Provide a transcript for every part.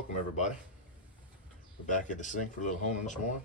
Welcome everybody. We're back at the sink for a little honing this morning.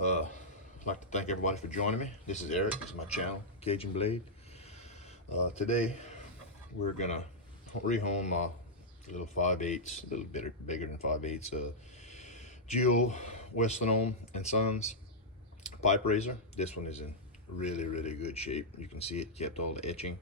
I'd like to thank everybody for joining me. This is Eric. This is my channel, Cajun Blade. Today we're gonna rehome my little 5/8, a little bit bigger than 5/8 Jewel Weston and Sons pipe razor. This one is in really good shape. You can see it kept all the etching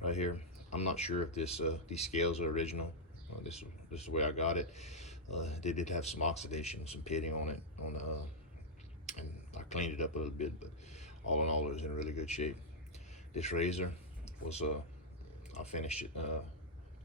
right here. I'm not sure if these scales are original. This is the way I got it. They did have some oxidation, some pitting on it, and I cleaned it up a little bit, but all in all, it was in really good shape. This razor was I finished it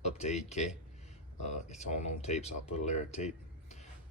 up to 8K. It's on tape, so I'll put a layer of tape.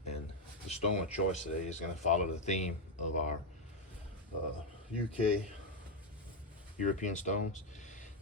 And the stone of choice today is going to follow the theme of our UK European stones,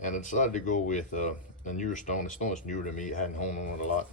and I decided to go with a newer stone. The stone is newer to me. I hadn't honed on it a lot.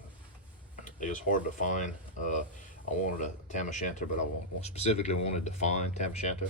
It was hard to find. I wanted a tam o'shanter, but I specifically wanted to find tam o'shanter,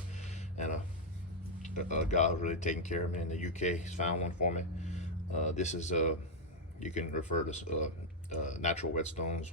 and a guy who's really taking care of me in the UK has found one for me. This is you can refer to Natural Whetstones.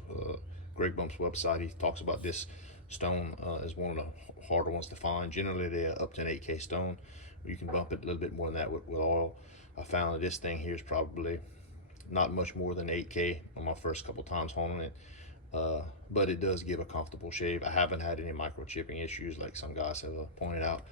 Greg Bump's website, he talks about this stone as one of the harder ones to find. Generally they're up to an 8K stone. You can bump it a little bit more than that with oil. I found that this thing here is probably not much more than 8K on my first couple times honing it, but it does give a comfortable shave. I haven't had any microchipping issues like some guys have pointed out,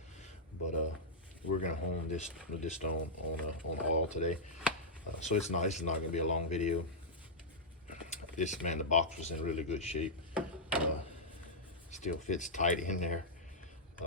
but we're gonna hone this stone on oil today. So it's nice. It's not gonna be a long video. This, man, the box was in really good shape. Still fits tight in there. See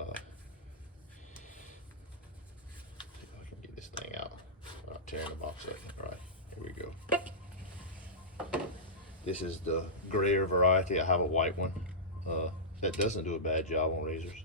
if I can get this thing out without tearing the box up. All right, here we go. This is the grayer variety. I have a white one that doesn't do a bad job on razors.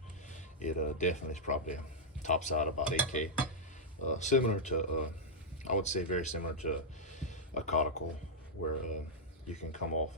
It definitely is probably top side about 8K. Similar to, I would say very similar to a Coticule, where you can come off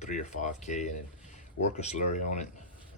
3 or 5K and then work a slurry on it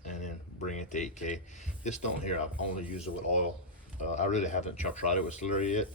and then bring it to 8K. This stone here, I've only used it with oil. I really haven't tried it with slurry yet,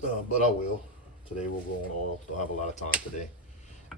but I will. Today we'll go on oil. Don't have a lot of time today,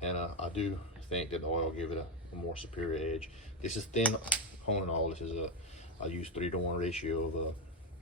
and I do think that the oil will give it a more superior edge. This is thin honing oil. This is I use 3-to-1 ratio of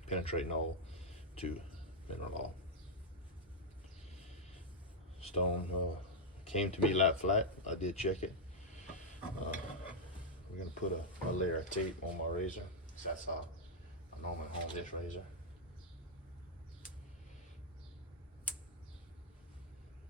penetrating oil to mineral oil. Stone came to me lap flat. I did check it. We're gonna put a layer of tape on my razor. So that's how I normally hone this razor.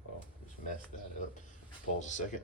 Oh, just messed that up. Pause a second.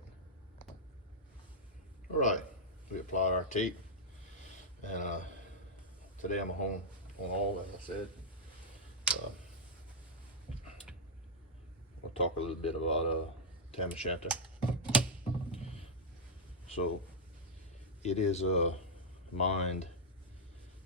All right, we apply our tape, and today I'm gonna hone on all, as I said. We'll talk a little bit about tam o'shanter. So it is mined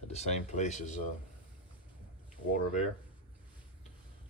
at the same place as Water of Air,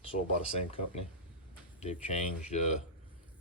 sold by the same company. They've changed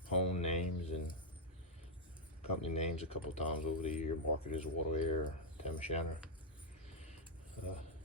home names and company names a couple times over the year. Marketed as Water of Air, tam o'shanter.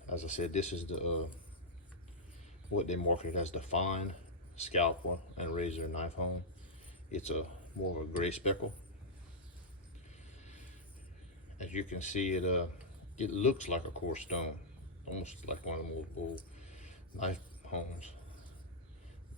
As I said, this is the what they marketed as the fine scalpel and razor knife hone. It's more of a gray speckle. As you can see, it looks like a coarse stone, almost like one of the old knife hones.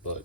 But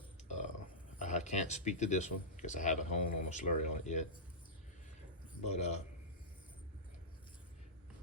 I can't speak to this one because I haven't honed on a slurry on it yet. But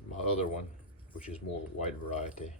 my other one, which is more white variety,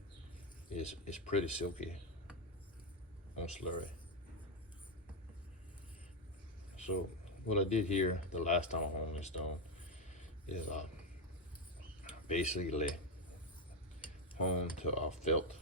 is pretty silky on slurry. So what I did here the last time I honed this stone is basically honed till I felt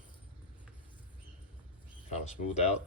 kind of smooth out.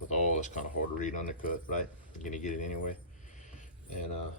With all, it's kind of hard to read undercut, right? You're gonna get it anyway. And I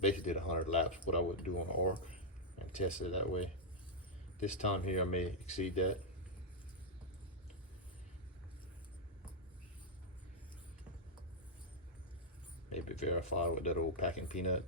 basically did 100 laps, what I would do on an arc, and tested it that way. This time here I may exceed that. Maybe verify with that old packing peanut.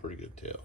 Pretty good tell.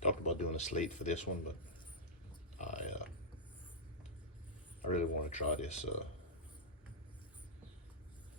talked about doing a slate for this one, but I really want to try this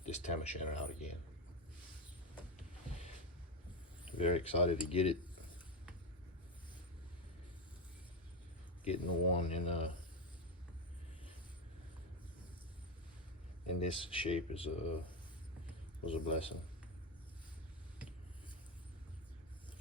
this tam o' shanter out again. Very excited to get it. Getting the one in this shape was a blessing.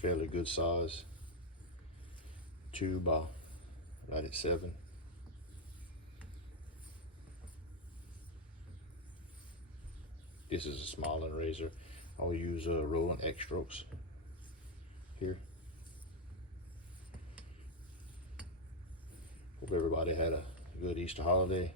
Fairly good size, 2 by right at 7. This is a smiling razor. I'll use rolling X strokes here. Hope everybody had a good Easter holiday.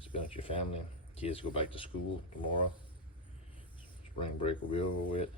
Spend with your family. Kids go back to school tomorrow. Spring break will be over with.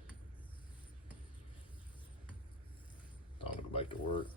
Time to go back to work.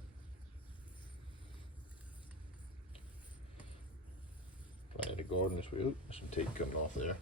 Planted a garden this week. Ooh, some tape coming off there.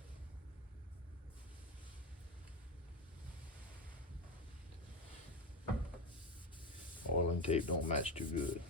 Oil and tape don't match too good.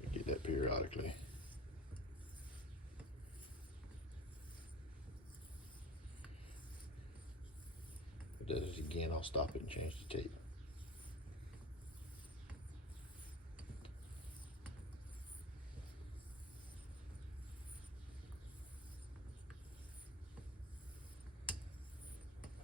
We get that periodically. If it does it again, I'll stop it and change the tape.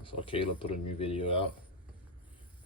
I saw Caleb put a new video out.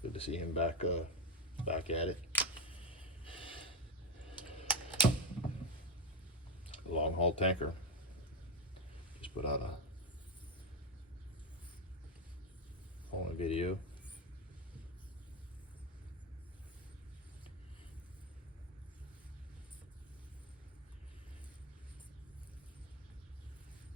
Good to see him back at it. Long haul tanker. Just put out a video.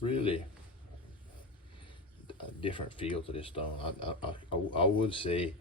Really a different feel to this stone. I would say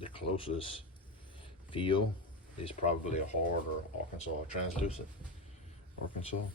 the closest feel is probably a hard or Arkansas, or translucent Arkansas.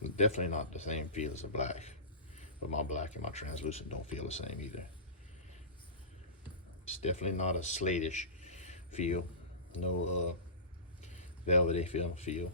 It's definitely not the same feel as a black, but my black and my translucent don't feel the same either. It's definitely not a slatish feel. No velvety feel.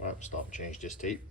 Alright, we'll stop and change this tape.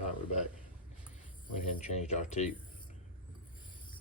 Alright, we're back. Went ahead and changed our tape.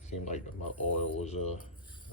Seemed like my oil was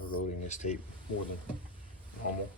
eroding this tape more than normal.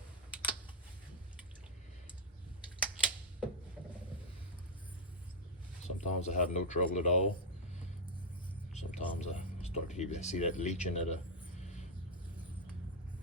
Sometimes I have no trouble at all. Sometimes I start to see that leaching at a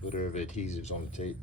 litter of adhesives on the tape.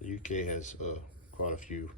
The UK has quite a few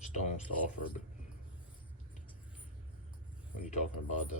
stones to offer, but when you're talking about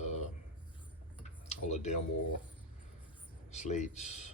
all the Delmore slates,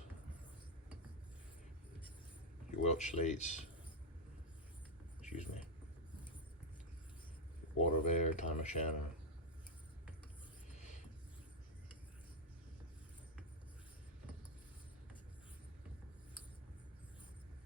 your Welch slates, excuse me, Water of Air, tam o' shanter,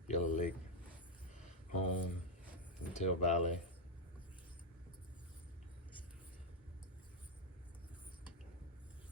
Yellow Lake, Home, and Tail Valley.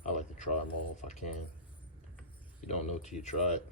I like to try them all if I can. You don't know till you try it.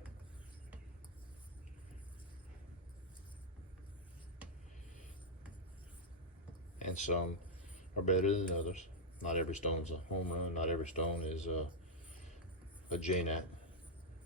And some are better than others. Not every stone's a home run. Not every stone is a J-Nat.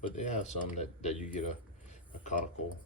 But they have some that you get a conical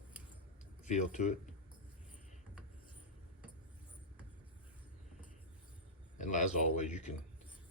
feel to it. And as always, you can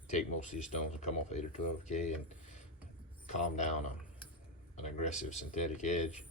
take most of these stones and come off 8 or 12K and calm down an aggressive synthetic edge,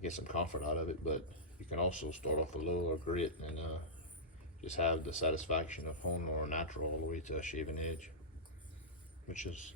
get some comfort out of it. But you can also start off a lower grit and just have the satisfaction of honing or natural all the way to a shaven edge, which is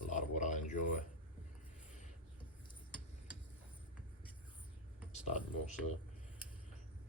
a lot of what I enjoy. It's not the most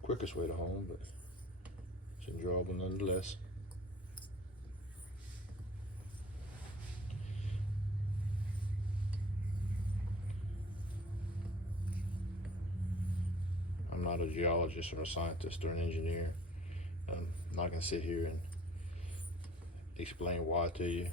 quickest way to hone, but it's enjoyable nonetheless. I'm not a geologist or a scientist or an engineer. I'm not going to sit here and explain why to you.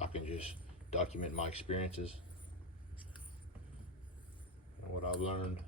I can just document my experiences and what I've learned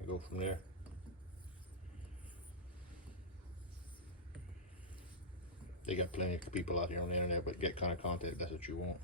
and go from there. They got plenty of people out here on the internet, but get kind of content if that's what you want.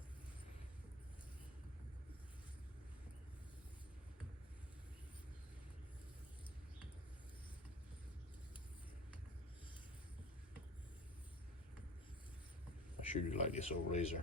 I shoot it like this old razor.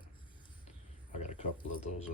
I got a couple of those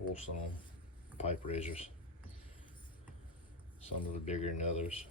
Wilson pipe razors. Some of the bigger than others.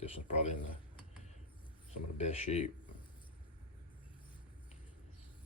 This one's probably in some of the best shape.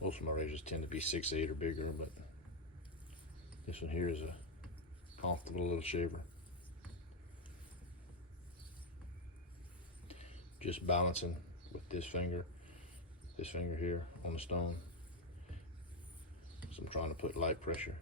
Most of my razors tend to be 6'8" or bigger, but this one here is a comfortable little shaver. Just balancing with this finger here on the stone. So I'm trying to put light pressure.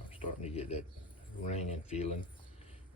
I'm starting to get that ringing feeling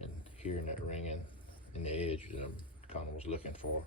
and hearing that ringing in the edge that I kind of was looking for.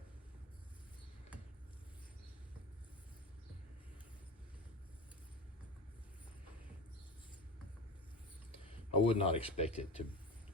I would not expect it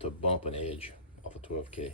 to bump an edge off a 12K.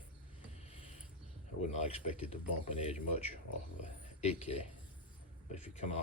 I would not expect it to bump an edge much off of an 8K. But if you're coming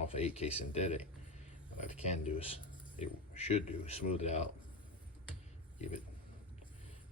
off an 8K synthetic, what it can do is, it should do, smooth it out, give it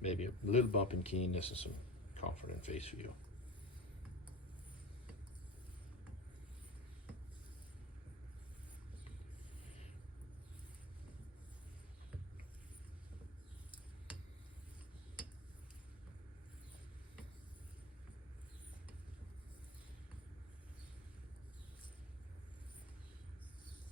maybe a little bump in keenness and some comfort and face feel.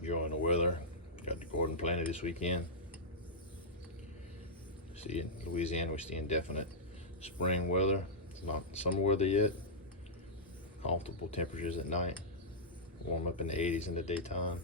Enjoying the weather. Got the Gordon planted this weekend. See, in Louisiana, we're seeing definite spring weather. It's not summer weather yet. Comfortable temperatures at night. Warm up in the 80s in the daytime.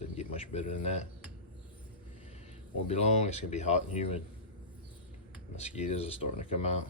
Doesn't get much better than that. Won't be long. It's gonna be hot and humid. Mosquitoes are starting to come out.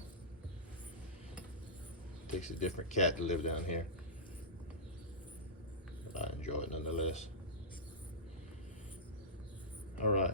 Takes a different cat to live down here. I enjoy it nonetheless. All right,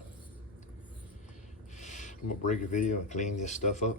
I'm gonna break a video and clean this stuff up,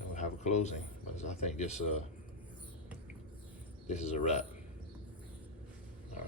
and we'll have a closing. But I think this is a wrap. All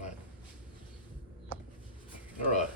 right.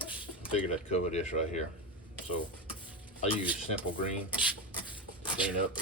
I figured I'd cover this right here. So I use Simple Green to clean up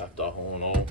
after I hone on.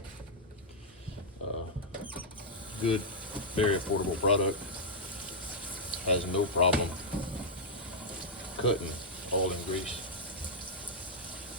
Good, very affordable product. Has no problem cutting oil and grease.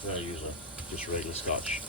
Then I use just regular Scotch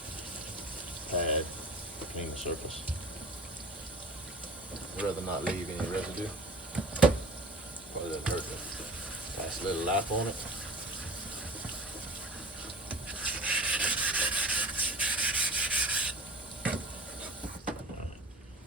pad to clean the surface. I'd rather not leave any residue. Well, it doesn't hurt to pass a little lap on it.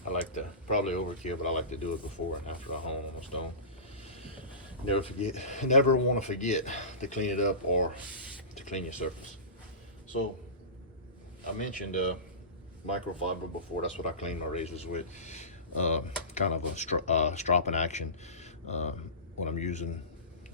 I like to, probably overkill, but I like to do it before and after I hone on a stone. Never want to forget to clean it up or to clean your surface. So I mentioned microfiber before. That's what I clean my razors with. Kind of a stropping action when I'm using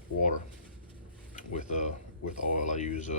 water. With oil, I use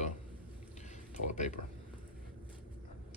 toilet paper.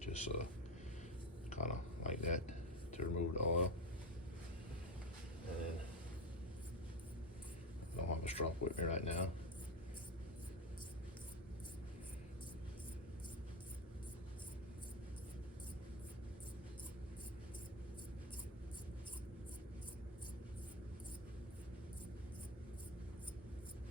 Just kind of like that to remove the oil. And then I don't have a strop with me right now.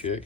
check.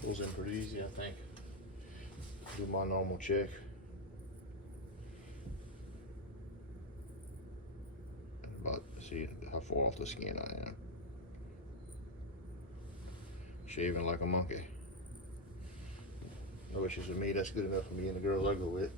Pulls in pretty easy, I think. Do my normal check. About, see how far off the skin I am. Shaving like a monkey. No issues with me. That's good enough for me and the girls I go with.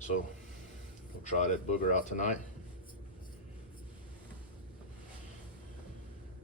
So we'll try that booger out tonight.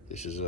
This is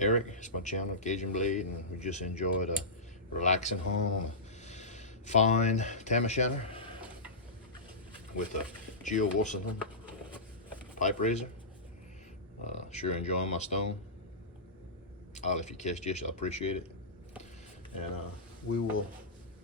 Eric. It's my channel, Cajun Blade, and we just enjoyed a relaxing home on a fine tam o' shanter with a Geo Wilson pipe razor. Sure enjoying my stone. If you catch this, I appreciate it. And we will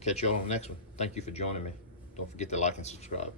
catch y'all on the next one. Thank you for joining me. Don't forget to like and subscribe.